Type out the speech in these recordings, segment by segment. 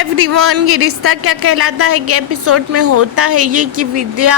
Everyone, ये रिश्ता क्या कहलाता है कि एपिसोड में होता है ये कि विद्या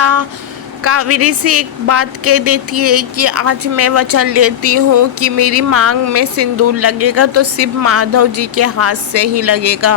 कावेरी से एक बात कह देती है कि आज मैं वचन लेती हूँ कि मेरी मांग में सिंदूर लगेगा तो सिर्फ माधव जी के हाथ से ही लगेगा।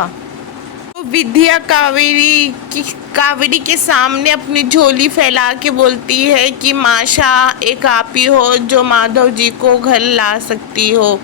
तो विद्या कावेरी के सामने अपनी झोली फैला के बोलती है कि माशा एक आप ही हो जो माधव जी को घर ला सकती हो।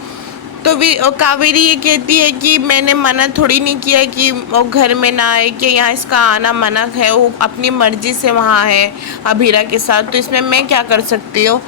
तो कावेरी ये कहती है कि मैंने मना थोड़ी नहीं किया कि वो घर में ना आए, कि यहाँ इसका आना मना है, वो अपनी मर्जी से वहाँ है अभीरा के साथ, तो इसमें मैं क्या कर सकती हूँ।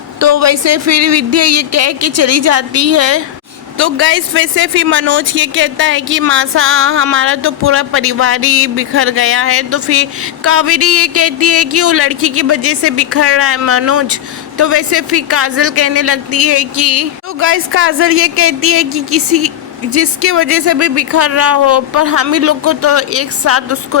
तो वैसे फिर विद्या ये कह के चली जाती है। तो गाइस वैसे फिर मनोज ये कहता है कि मासा हमारा तो पूरा परिवार ही बिखर गया है। तो फिर कावेरी ये कहती है कि वो लड़की की वजह से बिखर रहा है मनोज। तो वैसे फिर काजल कहने लगती है कि तो गाइस काजल ये कहती है कि किसी जिसके वजह से भी बिखर रहा हो पर हम ही लोग को तो एक साथ उसको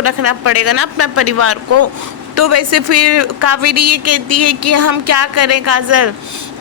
रखना पड़ेगा ना, अपना परिवार को। तो वैसे फिर कावेरी ये कहती है कि हम क्या करें काजल,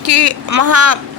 कि वहाँ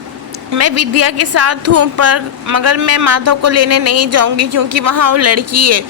मैं विद्या के साथ हूँ पर मगर मैं माधव को लेने नहीं जाऊँगी क्योंकि वहाँ वो लड़की है।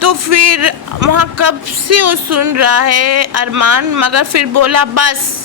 तो फिर वहाँ कब से वो सुन रहा है अरमान, मगर फिर बोला बस।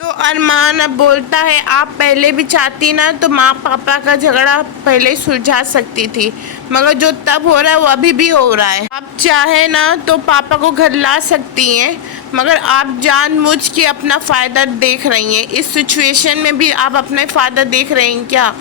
तो अरमान अब बोलता है आप पहले भी चाहती ना तो माँ पापा का झगड़ा पहले सुलझा सकती थी, मगर जो तब हो रहा है वो अभी भी हो रहा है। आप चाहे ना तो पापा को घर ला सकती हैं, मगर आप जानबूझ के अपना फ़ायदा देख रही हैं। इस सिचुएशन में भी आप अपना फ़ायदा देख रही हैं क्या।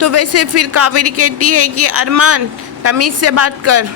तो वैसे फिर कावेरी कहती है कि अरमान तमीज़ से बात कर।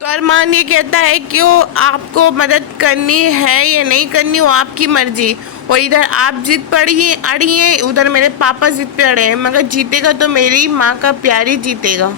तो अरमान ये कहता है कि वो आपको मदद करनी है या नहीं करनी वो आपकी मर्जी, और इधर आप जिद पड़ी अड़ी हैं, उधर मेरे पापा जिद पे अड़े हैं, मगर जीतेगा तो मेरी माँ का प्यार ही जीतेगा।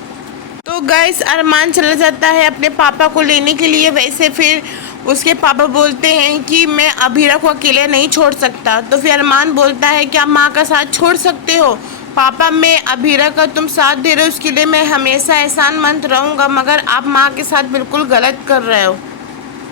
तो गाइस अरमान चला जाता है अपने पापा को लेने के लिए। वैसे फिर उसके पापा बोलते हैं कि मैं अभीरा को अकेले नहीं छोड़ सकता। तो फिर अरमान बोलता है कि आप माँ का साथ छोड़ सकते हो। पापा मैं अभीरा का तुम साथ दे रहे हो उसके लिए मैं हमेशा एहसानमंद रहूँगा, मगर आप माँ के साथ बिल्कुल गलत कर रहे हो।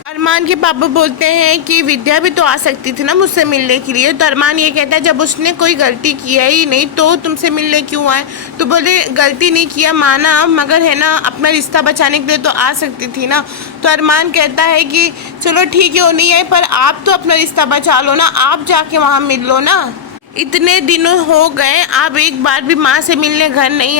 अरमान के पापा बोलते हैं कि विद्या भी तो आ सकती थी ना मुझसे मिलने के लिए। तो अरमान ये कहता है जब उसने कोई गलती किया ही नहीं तो तुमसे मिलने क्यों आए। तो बोले गलती नहीं किया माना, मगर है ना अपना रिश्ता बचाने के लिए तो आ सकती थी ना। तो अरमान कहता है कि चलो ठीक है वो नहीं आए पर आप तो अपना रिश्ता बचा लो ना, आप जाके वहाँ मिल लो ना। इतने दिनों हो गए आप एक बार भी माँ से मिलने घर नहीं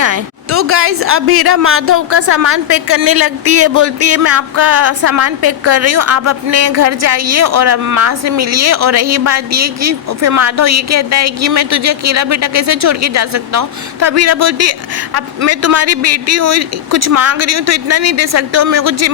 आए। तो गाइस अभीरा माधव का सामान पैक करने लगती है, बोलती है मैं आपका सामान पैक कर रही हूँ, आप अपने घर जाइए और अब माँ से मिलिए। और रही बात ये कि फिर माधव ये कहता है कि मैं तुझे अकेला बेटा कैसे छोड़ के जा सकता हूँ। तो अभीरा बोलती है अब मैं तुम्हारी बेटी हूँ, कुछ मांग रही हूँ तो इतना नहीं दे सकते हो।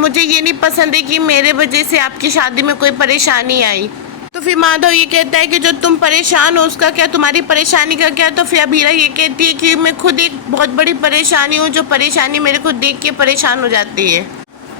मुझे ये नहीं पसंद है कि मेरे वजह से आपकी शादी में कोई परेशानी आई। तो फिर माधव ये कहता है कि जो तुम परेशान हो उसका क्या, तुम्हारी परेशानी का क्या। तो फिर अभीरा ये कहती है कि मैं खुद एक बहुत बड़ी परेशानी हूँ, जो परेशानी मेरे को देख के परेशान हो जाती है।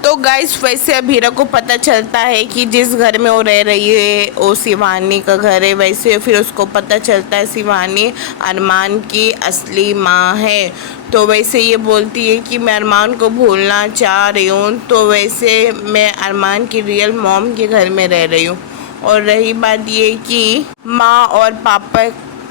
तो गाइस वैसे अभीरा को पता चलता है कि जिस घर में वो रह रही है वो शिवानी का घर है। वैसे फिर उसको पता चलता है शिवानी अरमान की असली माँ है। तो वैसे ये बोलती है कि मैं अरमान को भूलना चाह रही हूँ। तो वैसे मैं अरमान की रियल मॉम के घर में रह रही हूँ। और रही बात ये कि माँ और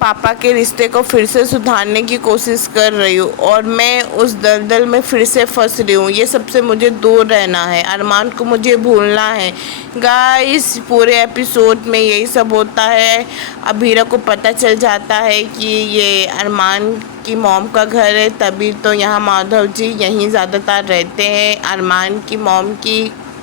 पापा के रिश्ते को फिर से सुधारने की कोशिश कर रही हूँ और मैं उस दलदल में फिर से फंस रही हूँ। ये सबसे मुझे दूर रहना है, अरमान को मुझे भूलना है। गाइस पूरे एपिसोड में यही सब होता है। अभीरा को पता चल जाता है कि ये अरमान की मॉम का घर है, तभी तो यहाँ माधव जी यहीं ज़्यादातर रहते हैं। अरमान की मॉम की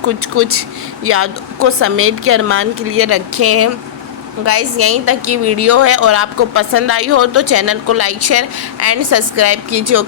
कुछ याद को समेट के अरमान के लिए रखे हैं। गाइस यहीं तक की वीडियो है और आपको पसंद आई हो तो चैनल को लाइक शेयर एंड सब्सक्राइब कीजिए।